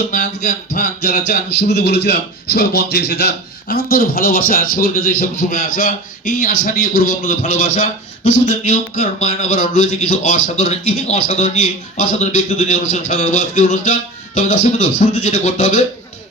সুন্দর নাচ গান ফান যারা চান, শুরুতে বলেছিলাম সব মঞ্চে এসে যান। আনন্দের ভালোবাসা সকলের কাছে সব সময় আসা, এই আশা নিয়ে করবো আপনাদের ভালোবাসা। দর্শকদের নিয়ম কারণ মায়নাবরণ রয়েছে কিছু অসাধারণ, এই অসাধারণ নিয়ে অসাধারণ ব্যক্তিত্ব নিয়ে অনুষ্ঠান, সাধারণ আজকের অনুষ্ঠান। তবে দর্শক শুরুতে যেটা করতে হবে,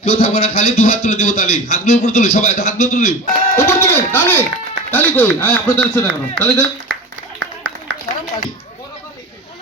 কেউ থাকবে না, খালি দু হাত তুলে দিব তালি, হাতগুলো উপরে তুলি, সবাই হাতগুলো তুলি উপর দিকে, তালি তালি কই, হ্যাঁ আপনাদের তালি দেন।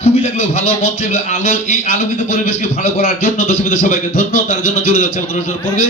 খুবই লাগলো ভালো মঞ্চে আলো, এই আলোকিত পরিবেশকে ভালো করার জন্য দর্শকদের সবাইকে ধন্যবাদ। তার জন্য চলে যাচ্ছে আমাদের অনুষ্ঠান পর্বে।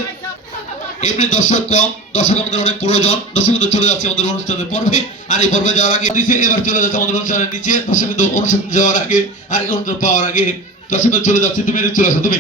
এমনি দর্শক কম, দর্শক আমাদের অনেক প্রয়োজন, দর্শক চলে যাচ্ছে আমাদের অনুষ্ঠানের পর্বে। আর এই পর্বে যাওয়ার আগে দিচ্ছে, এবার চলে যাচ্ছে আমাদের অনুষ্ঠানের নিচে। দর্শক অনুষ্ঠান যাওয়ার আগে আর অনুষ্ঠান পাওয়ার আগে দর্শক চলে যাচ্ছে। তুমি চলে আসো, তুমি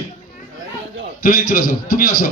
চলে আসো, তুমি আসো,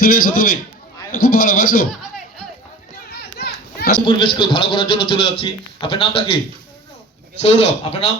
তুমি এসো, তুমি খুব ভালোবাসো। পরিবেশকে ভালো করার জন্য চলে যাচ্ছি। আপনার নামটা কি? সৌরভ। আপনার নাম?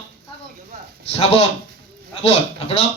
শ্রাবণ। শ্রাবণ। আপনার নাম?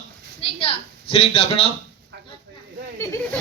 সিরিংদা। আপনার নাম?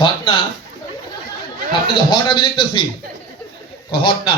হট না, আপনি তো হট আমি দেখতেছি, হট না।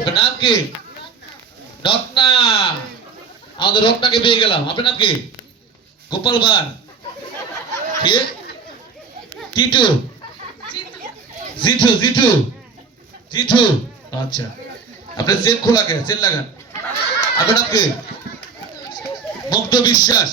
আপনার নাম কি? রত্না। আমাদের রত্নাকে পেয়ে গেলাম। আপনার নাম কি? গোপাল বার। কি? টিটু। জিঠু। জিঠু। জিঠু। আচ্ছা, আপনার চেন খোলা কে? চেন লাগান। আপনার নাম কি? মুগ্ধ বিশ্বাস।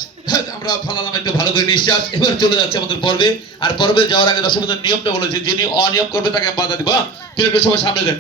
আমরা ফালালাম একটু ভালো করে নিঃশ্বাস। এবার চলে যাচ্ছে আমাদের পর্বে। আর পর্বে যাওয়ার আগে দর্শকদের নিয়মটা বলেছে, যিনি অনিয়ম করবে তাকে বাধা দিব। তুই একটু সবাই সামনে দেন,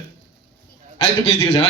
আরেকটু পিছ দিকে যান,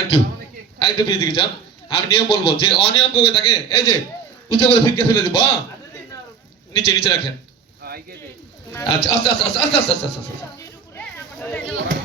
আরেকটু পিছ দিকে যান। আমি নিয়ম বলবো, যে অনিয়ম করবে তাকে এই যে উঁচু করে ফিটকে ফেলে দিব, নিচে নিচে রাখেন। আচ্ছা, আস্তে আস্তে আস্তে আস্তে আস্তে আস্তে আস্তে।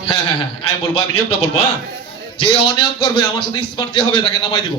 হ্যাঁ হ্যাঁ হ্যাঁ, আমি বলবো, আমি নিয়মটা বলবো। যে অনিয়ম করবে আমার সাথে স্মার্ট যে হবে তাকে নামাই দিব।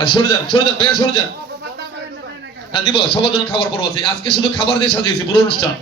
আর সরে যান, সরে যান ভাইয়া, সরে যান। হ্যাঁ দিব, সবার জন্য খাবার পর্ব আছে। আজকে শুধু খাবার দিয়ে সাজিয়েছি পুরো অনুষ্ঠান।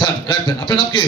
হ্যাঁ রাখবেন। আপনার নাম কি?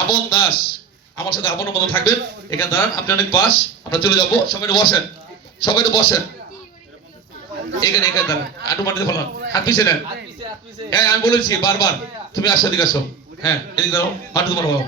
আপন দাস। আমার সাথে আপন মতো থাকবেন। এখানে দাঁড়ান, আপনি অনেক পাশ। আমরা চলে যাবো, সবাই বসেন, সবাই বসেন। এখানে এখানে দাঁড়ান, আটু মাটিতে ফেলান, হাত পিছিয়ে নেন। হ্যাঁ আমি বলেছি বারবার, তুমি আসো, এদিকে আসো। হ্যাঁ এদিকে দাঁড়াও, মাটি তোমার বাবা।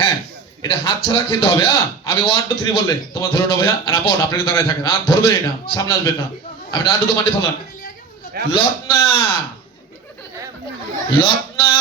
হ্যাঁ এটা হাত ছাড়া খেতে হবে। হ্যাঁ আমি 1 2 3 বললে তোমার ধরে নেবো। ভাইয়া আর আপন আপনাকে দাঁড়ায় থাকেন, আর ধরবেনই না, সামনে আসবেন না। আপনি আটু তো মাটি ফেলান। লটনা। লটনা।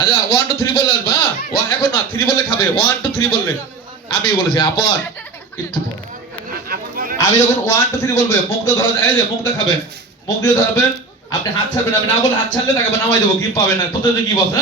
আচ্ছা 1 2 3 বললে আসবে। হ্যাঁ এখন না, 3 বললে খাবে। 1 2 3 বললে আমি বলেছি আপন একটু পর। আমি যখন 1 2 3 বলবে মুখটা ধরা, এই যে মুখটা খাবেন, মুখ দিয়ে ধরবেন। আপনি হাত ছাড়বেন, আমি না বলে হাত ছাড়লে তাকে নামাই দেবো, কি পাবেন না। প্রতিদিন কি বলছে?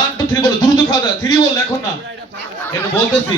1 2 3 বলে দ্রুত খাওয়া দাওয়া। 3 বললে এখন না, এটা বলতেছি।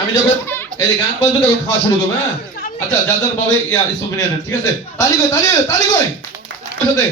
আমি যখন এই গান বলবো তখন খাওয়া শুরু করবে। হ্যাঁ আচ্ছা, যার যার পাবে স্কুপ নিয়ে নেন, ঠিক আছে? তালি কই, তালি তালি কই সাথে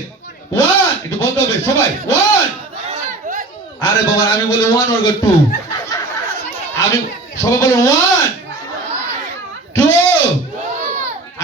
1 একটু বলতে হবে সবাই 1। আরে বাবা আমি বলি 1 or 2, আমি সবাই বলে 1 2।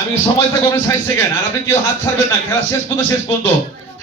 আমি সময় থাকবো আপনি 60 সেকেন্ড। আর আপনি কেউ হাত ছাড়বেন না, খেলা শেষ পর্যন্ত, শেষ পর্যন্ত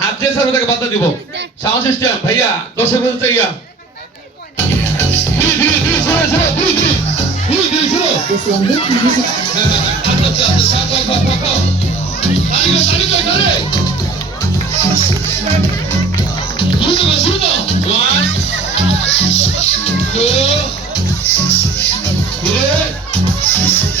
হাত যে ছাড়বে তাকে বাধা দিব। সাউন্ড সিস্টেম ভাইয়া, দর্শক বলতে চাইয়া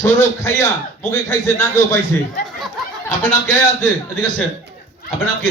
সৌরভ খাইয়া মুখে খাইছে, নাকেও পাইছে। আপনার নাম কে আছে? এদিকে আসেন। আপনার নাম কি?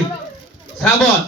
শ্রাবণ।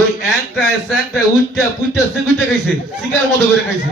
ওই একটা উইটা পুইটা সিগুইটা খাইছে, সিগার মতো করে খাইছে।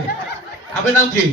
আপনার নাম কি?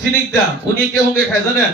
সিনিকদা। উনি কে মুখে খায় জানেন?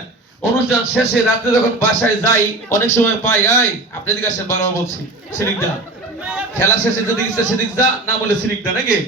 অনুষ্ঠান শেষে রাতে যখন বাসায় যাই অনেক সময় পাই, আই আপনি এদিকে আসেন, বারবার বলছি সিনিকদা। খেলা শেষে যদি ইচ্ছা সেদিক যা, না বলে সিনিকদা নাকি?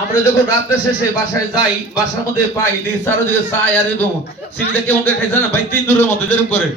আমরা যখন রাত্রে শেষে বাসায় যাই, বাসার মধ্যে পাই দেখি চারদিকে চাই আর এরকম সিঁড়িটা কেমন করে খাই জানা ভাই, 3 দূরের মধ্যে যেরকম করে।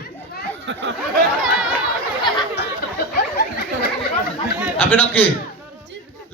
আপনার নাম কি?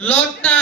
লটনা।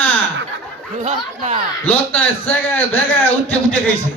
লটনায় সেগায় ভেগায় উঠে উঠে খাইছে।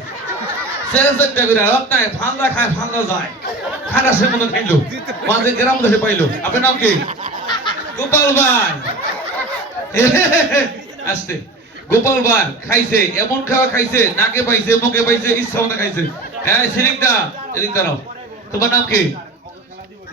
সেরেসেরটা করে লটনায় ফান্দা খায় ফান্দা যায়। খানা সে মতো খাইলো, মাঝে গ্রাম দেশে পাইলো। আপনার নাম কি? গোপাল ভাই। আসতে গোপাল ভাই খাইছে, এমন খাওয়া খাইছে, নাকে পাইছে, মুখে পাইছে, ইচ্ছা মতো খাইছে। হ্যাঁ সিরিংটা এদিক দাঁড়াও। তোমার নাম কি?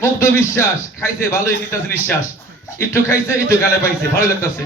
মুগ্ধ বিশ্বাস। খাইছে ভালোই নিতেছে নিঃশ্বাস, একটু খাইছে একটু গালে পাইছে, ভালো লাগতেছে।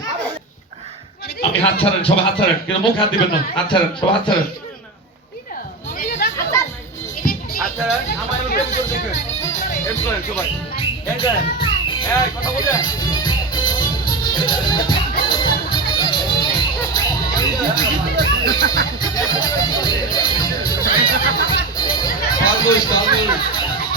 আপনি হাত ছাড়েন, সবাই হাত ছাড়েন, কিন্তু মুখে হাত দিবেন না। হাত ছাড়েন, সবাই হাত ছাড়েন।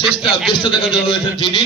শেষটা বেস্ট দেখার জন্য রয়েছেন যিনি,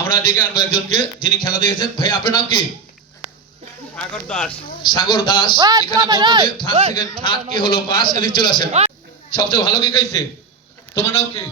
আমরা ডেকে আনবো একজনকে যিনি খেলা দেখেছেন। ভাই আপনার নাম কি? সাগর দাস। সাগর দাস। এখানে বলতে যে ফার্স্ট সেকেন্ড থার্ড কি হলো পাস, এদিক চলে আসেন। সবচেয়ে ভালো কে খাইছে? তোমার নাম কি?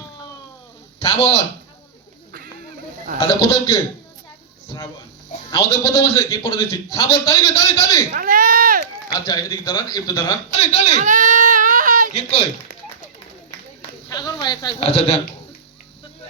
শ্রাবণ। আচ্ছা প্রথম কে? শ্রাবণ। আমাদের প্রথম আছে কি পড়ে দিচ্ছি? শ্রাবণ। তালি তালি তালি। আচ্ছা এদিক দাঁড়ান, একটু দাঁড়ান। তালি তালি। কি কই? সাগর ভাই। আচ্ছা দেন।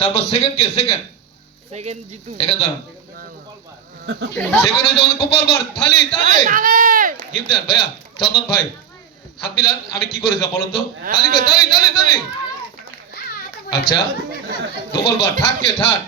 তারপর সেকেন্ড কে? সেকেন্ড জিতু। এখানে দাঁড়ান। সেকেন্ড হচ্ছে গোপাল ভাই। থালি তালি। গিফট দেন ভাইয়া। চন্দন ভাই হাত মিলান। আমি কি করেছিলাম বলুন তো? তালি তালি তালি তালি। আচ্ছা গোপাল ভাই ঠাট কে? ঠাট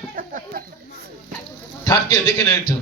ঠাট কে দেখে নেন একটু।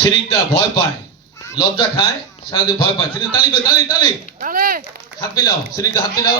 সিরিংটা ভয় পায়, লজ্জা খায়, সারাদিন ভয় পায়। সিরিং তালি তালি তালি। হাত মিলাও, সিরিংটা হাত মিলাও।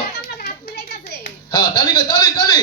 হ্যাঁ তালি তালি তালি।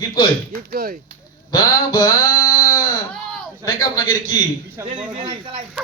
গিফট কই? গিফট কই? বাবা মেকআপ নাকি কি?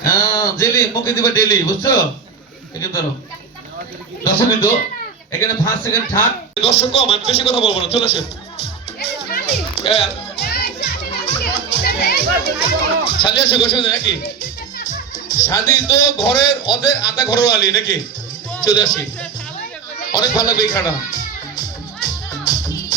হ্যাঁ জেলি মুখে দিবা ডেলি, বুঝছো? এখানে ধরো। দর্শক বিন্দু এখানে ফার্স্ট সেকেন্ড থার্ড দর্শক কম, আমি বেশি কথা বলবো না, চলে আসেন। সাজি আসে গোসল নাকি? সাদি তো ঘরের অর্ধেক আধা ঘরের আলি নাকি? চলে আসি, অনেক ভালো লাগবে এই খানা।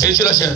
এই চলে আসেন।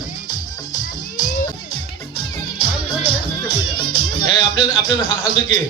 হ্যাঁ আপনার হাজবেন্ড কে?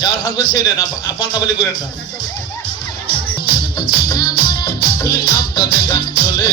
যার হাজবেন্ড সে নেন, পাল্টা পালি করেন না। গান চলে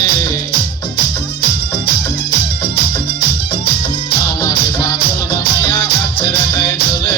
আমার পাগল বানাইয়া গাছের গায়ে চলে,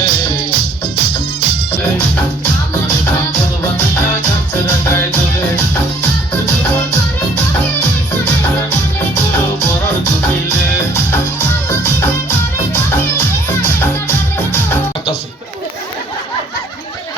আমার পাগল বানাইয়া গাছের গায়ে চলে।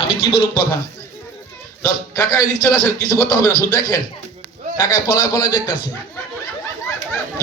আমি কি বলুন কথা? কাকা এদিক চলে আসেন, কিছু করতে হবে না, শুধু দেখেন। কাকায় পলায় পলায় দেখতেছে,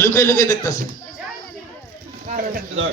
লুকিয়ে লুকিয়ে দেখতেছে।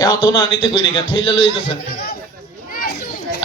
এখন তো না নিতে কই না, ঠেলা লয়ে যেতেছেন।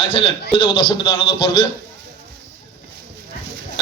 আচ্ছা যাবো, দর্শক বিন্দু আনন্দ পড়বে।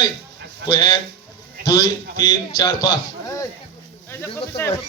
1 2 3 4 5।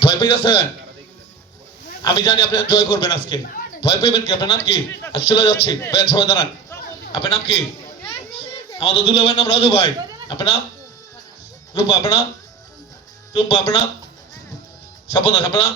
ভয় পেয়েছেন? আমি জানি আপনি জয় করবেন আজকে। ভয় পাইবেন কি? আপনার নাম কি? আজ চলে যাচ্ছি ভাই, সবাই দাঁড়ান। আপনার নাম কি? আমাদের দুলা ভাইয়ের নাম রাজু ভাই। আপনার নাম? রূপা। আপনার নাম? রূপা। আপনার নাম? স্বপন দাস। আপনার নাম?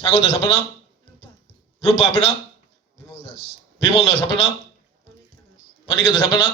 সাগর দাস। আপনার নাম? রূপা। আপনার নাম? বিমল দাস। আপনার নাম? অনিকা দাস। আপনার নাম?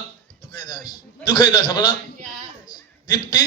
দুঃখাই দাস। আপনার নাম? দীপ্তি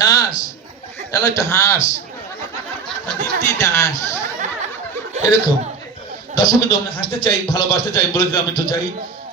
দাস। তাহলে একটু হাস, দীপ্তি দাস। এরকম দর্শক কিন্তু আমরা হাসতে চাই, ভালোবাসতে চাই, বলে দিলাম একটু চাই।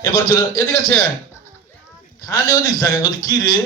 এবার চলে এদিকে আছে, খালে ওদিক জায়গায় ওদিক কি রে,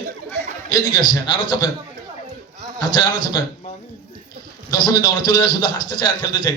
এদিকে আসেন, আরো চাপেন। আচ্ছা আরো চাপেন। দর্শক কিন্তু আমরা চলে যাই, শুধু হাসতে চাই আর খেলতে চাই।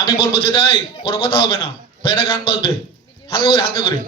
আমি বলবো যে তাই কোনো কথা হবে না, প্যারা গান বাজবে হালকা করে হালকা করে।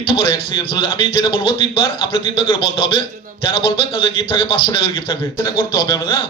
একটু পরে এক সেকেন্ড চলে, আমি যেটা বলবো 3 বার, আপনি 3 বার করে বলতে হবে। যারা বলবেন তাদের গিফট থাকে 500 টাকার গিফট থাকবে, সেটা করতে হবে আমরা না।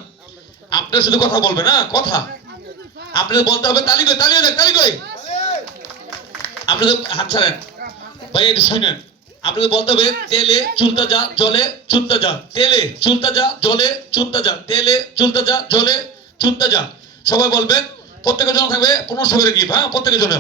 আপনি শুধু কথা বলবেন না, কথা আপনাদের বলতে হবে। তালি কই? তালি কই? তালি কই? আপনাদের হাত ছাড়েন ভাই, একটু শুনেন। আপনাদের বলতে হবে তেলে চুলটা যা জলে চুলটা যা, তেলে চুলটা যা জলে চুলটা যা, তেলে চুলটা যা জলে চুলটা যা। সবাই বলবেন, প্রত্যেকের জন্য থাকবে 1500 করে গিফট। হ্যাঁ, প্রত্যেকের জন্য।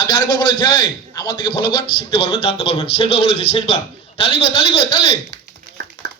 আমি আরেকবার বলেছি, এই আমার দিকে ফলো করেন, শিখতে পারবেন, জানতে পারবেন। শেষবার বলেছি, শেষবার। তালি কই, তালি কই, তালি।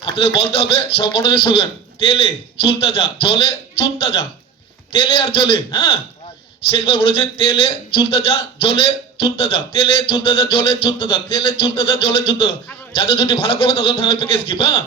আপনাদের বলতে হবে, সব মনোযোগ শুনবেন। তেলে চুলটা যা জলে চুলটা যা, তেলে আর জলে। হ্যাঁ, শেষবার বলেছেন তেলে চুলটা যা জলে চুলটা যা, তেলে চুলটা যা জলে চুলটা যা, তেলে চুলটা যা জলে চুলটা যা। যাদের দুটি ভালো করবে তাদের থাকবে প্যাকেজ গিফট। হ্যাঁ,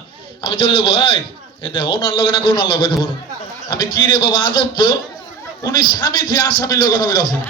আমি চলে যাবো। এই দেখো, ওনার লগে না ওনার লগে দেবো। আমি কি রে বাবা, আজব তো। উনি স্বামী থেকে আসামির লোক কথা বলতেছেন।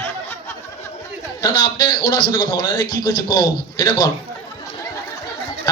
না না, আপনি ওনার সাথে কথা বলেন। কি কইছে কও, এটা কর।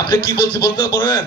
আপনি কি বলছি বলতে পারবেন?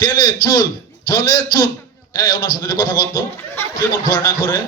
তেলে চুল জলে চুল। ওনার সাথে কথা কন তো, কেমন করে না করে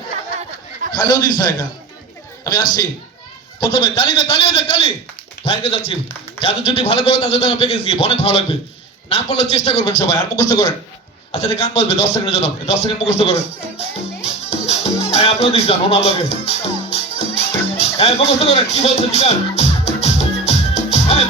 খালেও দিস জায়গা। আমি আসছি। প্রথমে তালি দে, তালি হয়ে যাক, তালি। ভাইকে যাচ্ছি। যাদের জুটি ভালো করবে তাদের জন্য প্যাকেজ গিয়ে অনেক ভালো লাগবে। না পারলে চেষ্টা করবেন সবাই, আর মুখস্থ করেন। আচ্ছা, গান বাজবে 10 সেকেন্ডের জন্য, 10 সেকেন্ড মুখস্থ করেন। আপনারা দিস যান ওনার লগে। মুখস্থ করেন, কি বলছেন গান।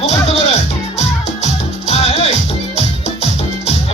মুখস্থ করেন।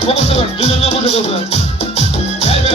মুখস্থ করেন, দুজন মুখস্থ করেন।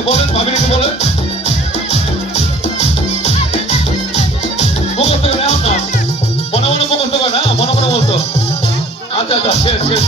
বলেন, ভাবিনি বলেন। মুখস্থ করে এমন না, মনে মনে মুখস্থ করে না, মনে মনে বলতো। আচ্ছা আচ্ছা, শেষ শেষ।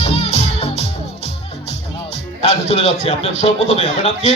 আচ্ছা, চলে যাচ্ছি। আপনার সব প্রথমে আপনার নাম কি?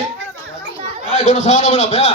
কোনো সামান হবে না ভাইয়া,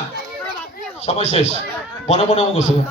সময় শেষ। মনে মনে মুখস্থ করেন।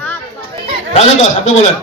রাজন দাস, আপনি বলেন।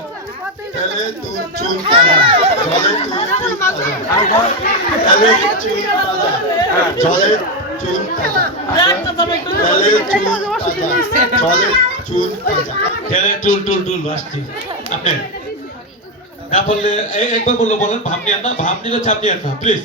তেলে চুল চুল তাজা জলে চুল চুল তাজা, তেলে চুল তাজা জলে চুল তাজা, তেলে চুল তাজা জলে চুল তাজা, তেলে চুল টুল টুল ভাসছি। আপনি না বললে একবার বললো বলেন। ভাব নিয়েন না, ভাব নিলে চাপ নিয়েন না প্লিজ।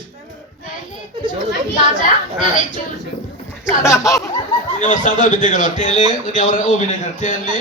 সাদা বিদে গেল টেলে, উনি আমার অভিনয় করেন টেলে।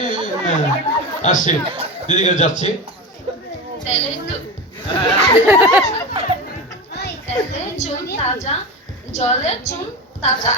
আসছি, দিদিকে যাচ্ছি। তেলে চুল তাজা জলে চুল তাজা,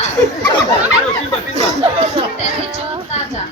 তেলে চুল তাজা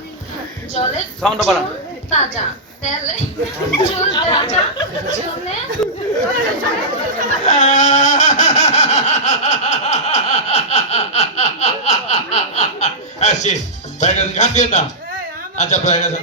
জলে চুল তাজা, তেলে চুল তাজা চুলে। আসছি, ভাইয়ের গান দিয়ে না। আচ্ছা, ভাইয়ের কাছে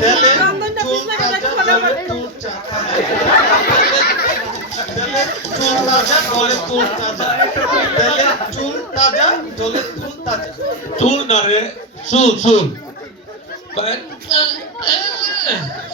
তেলে চুল তাজা জলে চুল তাজা, তেলে চুল তাজা জলে চুল তাজা, তেলে চুল তাজা জলে চুল তাজা। চুল না রে, চুল চুল।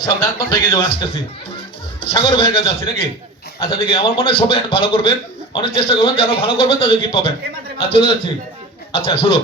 সব দাঁত পাত ভেঙে যাবো, আসতেছি। সাগর ভাইয়ের কাছে যাচ্ছি নাকি? আচ্ছা, দেখি আমার মনে হয় সবাই ভালো করবেন, অনেক চেষ্টা করবেন। যারা ভালো করবেন তাদের কি পাবেন। আর চলে যাচ্ছি। আচ্ছা, শুরু।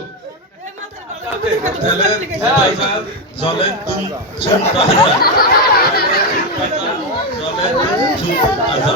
তেলে তাজা জলে চুল চুল তাজা, জলে চুল তাজা,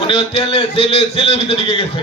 উনি তেলে জেলে জেলের ভিতরে ঢুকে গেছে।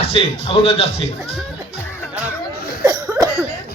আসছি, আমার কাছে যাচ্ছি।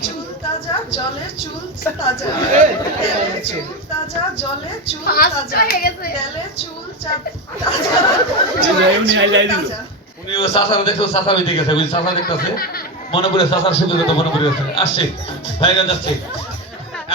চুল তাজা জলে চুল তাজা, তেলে চুল তাজা জলে চুল তাজা, তেলে চুল তাজা। উনি চাষারা দেখছো, চাষার ভিতরে গেছে। ওই চাষা দেখতেছে, মনে পড়ে চাষার শুধু কথা মনে পড়ে গেছে। আসছে, ভাইয়ের কাছে যাচ্ছে।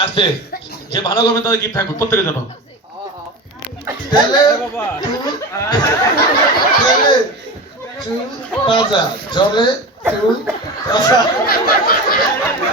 আসছে, যে ভালো করবে তাদের গিফট থাকবে প্রত্যেকের জন্য। তেলে চুল তাজা জলে চুল তাজা,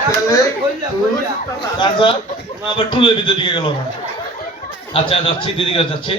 তেলে চুল তাজা। আবার টুলের ভিতরে ঢুকে গেল। আচ্ছা, যাচ্ছি, দিদির কাছে যাচ্ছি।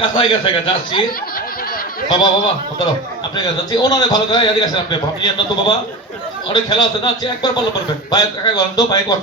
কাছাই গেছে, যাচ্ছি। বাবা বাবা দাঁড়াও, আপনার কাছে যাচ্ছি। ওনারে ভালো করে এদিকে আসেন। আপনি ভাবনি না তো বাবা, অনেক খেলা আছে না। একবার ভালো পারবেন। ভাই কাকা করেন তো, ভাই কর।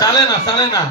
চালে না, চালে না।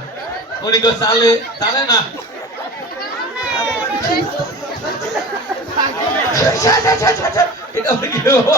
উনি কো চালে, চালে না। এটা কি বাবা?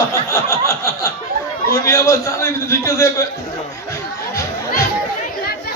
উনি আবার চালের ভিতরে ঢুকেছে।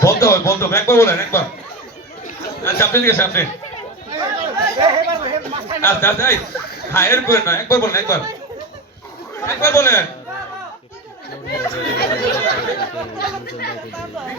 বলতে হবে, বলতে হবে। একবার বলেন, একবার। আচ্ছা, আপনি গেছেন আপনি। আচ্ছা আচ্ছা, হ্যাঁ, এরপরে না, একবার বলেন, একবার, একবার বলেন।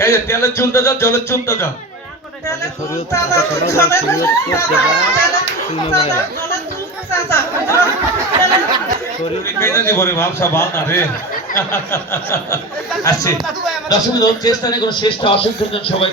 এই যে তেলের চুলটা যা জলের চুলটা যা, তেলে চুল তাজা জলে চুল তাজা তেলে চুল তাজা জলে চুল তাজা দর্শক চেষ্টা নেই কোনো চেষ্টা অসংখ্য সবাই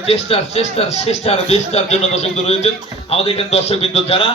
চেষ্টার বেষ্টার জন্য দর্শক রয়েছেন আমাদের এখানে দর্শক বিন্দু যারা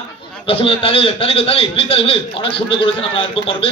দর্শক তালি অনেক সুন্দর করেছেন আমরা আসবো পারবে।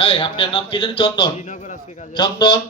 হ্যাঁ আপনার নাম কি জানি? চন্দন। চন্দন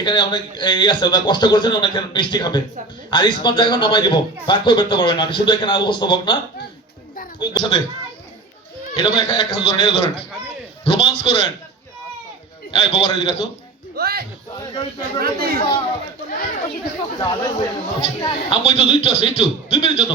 এখানে অনেক এই আছে ওরা কষ্ট করেছেন, অনেক মিষ্টি খাবে আর স্পঞ্জ এখন নামাই দিব, ভাগ করে বেরতে পারবেন না, শুধু এখানে উপস্থাপক না সাথে এরকম এক হাত ধরেন, ধরেন রোমান্স করেন। এই বাবার এদিকে আসো। আমি তো দুইটা আছে একটু 2 মিনিটের জন্য।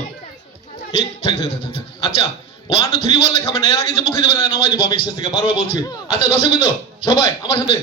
আচ্ছা 1 2 3 বললে খাবেন না, এর আগে যে মুখে দেবেন নামাই দিব আমি স্টেজ থেকে, বারবার বলছি। আচ্ছা দর্শক বিন্দু সবাই আমার সাথে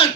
1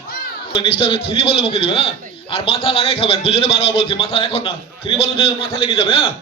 নিশ্চয় 3 বললে মুখে দিবেন, হ্যাঁ আর মাথা লাগাই খাবেন দুজনে, বারবার বলছি মাথা এখন না, 3 বললে দুজনে মাথা লেগে যাবে, হ্যাঁ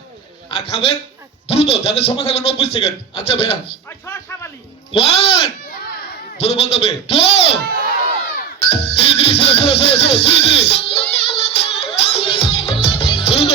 আর খাবেন দ্রুত, যাদের সময় থাকবে 90 সেকেন্ড। আচ্ছা ভাইয়া 1 ধরে বলতে হবে 2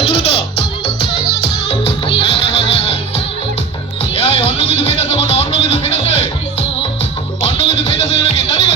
দ্রুত অন্য কিছু ফেট আছে, অন্য কিছু ফেট আছে, অন্য কিছু ফেট আছে নাকি? দাঁড়িয়ে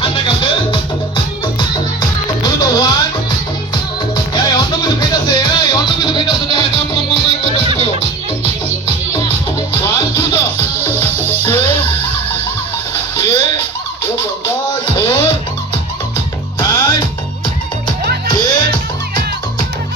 ঠান্ডা কাছে দ্রুত 1 অন্য কিছু ফেট আছে, অন্য কিছু ফেট আছে, 1 দ্রুত 2 3 4 5 6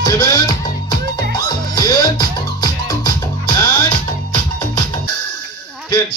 7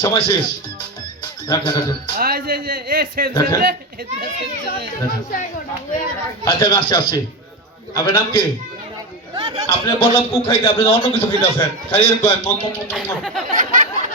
সময় শেষ। আচ্ছা আমি আসছি। আপনার নাম কি? আপনি বললাম কুক খাইতে, আপনি অন্য কিছু খাইতে আছেন, খালি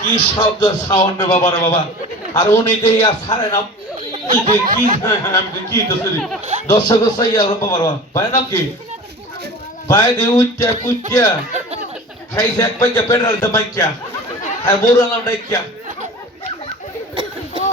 কি শব্দ সাউন্ড বাবা রে বাবা, আর উনি যে সারে নাম কি দর্শক বাবা ভাইয়ের নাম কি? ভাই দে উচ্চা কুচ্চা খাইছে এক পাইকা পেট্রাল মাইকা আর বড় নাম ডাইকা।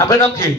আপনার নাম কি?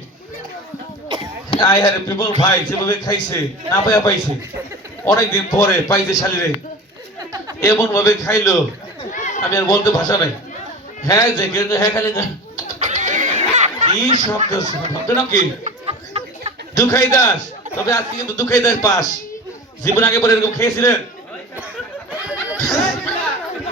আয় হারে বিমল ভাই যেভাবে খাইছে না পাইয়া পাইছে, অনেকদিন পরে পাইছে শালিরে, এমন ভাবে খাইলো আমি আর বলতে ভাষা নাই। হ্যাঁ যে হ্যাঁ খালি না কি শব্দ। আপনার নাম কি? দুখাই দাস। তবে আজকে কিন্তু দুখাই দাস পাস। জীবন আগে পরে এরকম খেয়েছিলেন?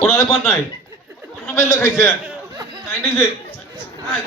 ওনারে পান নাই, অন্য মেলে খাইছে চাইনিজে,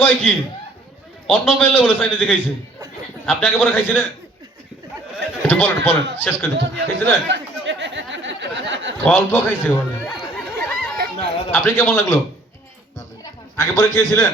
কয় কি অন্য মেলে বলে চাইনিজে খাইছে, আপনি আগে পরে খাইছিলেন? একটু বলেন শেষ করে দিত। খাইছিলেন? অল্প খাইছে বলে। আপনি কেমন লাগলো? আগে পরে খেয়েছিলেন?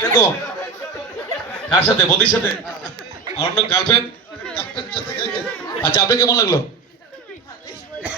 এরকম কার সাথে? বদির সাথে? অন্য গার্লফ্রেন্ড? আচ্ছা আপনি কেমন লাগলো?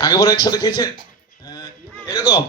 আগে পরে একসাথে খেয়েছেন এরকম?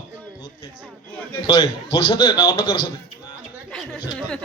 ওই বোর সাথে না অন্য কারোর সাথে?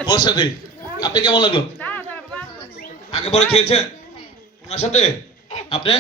বোর সাথে। আপনি কেমন লাগলো? আগে পরে খেয়েছেন ওনার সাথে? আপনি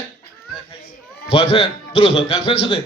বয়ফ্রেন্ড দ্রুত গার্লফ্রেন্ড সাথে?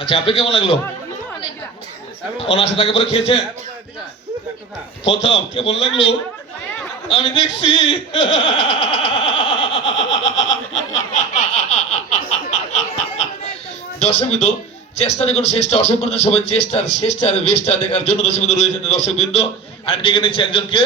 আচ্ছা আপনি কেমন লাগলো? ওনার সাথে আগে পরে খেয়েছেন? প্রথম কেমন লাগলো? আমি দেখছি দর্শকবৃন্দ চেষ্টা দেখুন চেষ্টা অসংখ্য সবাই চেষ্টার বেষ্টা দেখার জন্য দর্শকবৃন্দ রয়েছেন দর্শকবৃন্দ। আমি ডেকে নিচ্ছি একজনকে।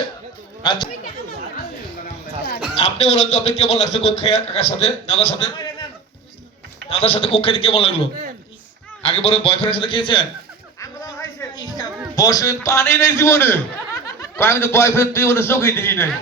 আচ্ছা আপনি বলেন তো আপনি কেমন লাগছে কোক খাইয়া? কাকার সাথে দাদার সাথে কোক খাইতে কেমন লাগলো? আগে পরে বয়ফ্রেন্ডের সাথে খেয়েছেন? বয়ফ্রেন্ড পানি নেই জীবনে, আমি তো বয়ফ্রেন্ড জীবনে চোখেই দেখি নাই।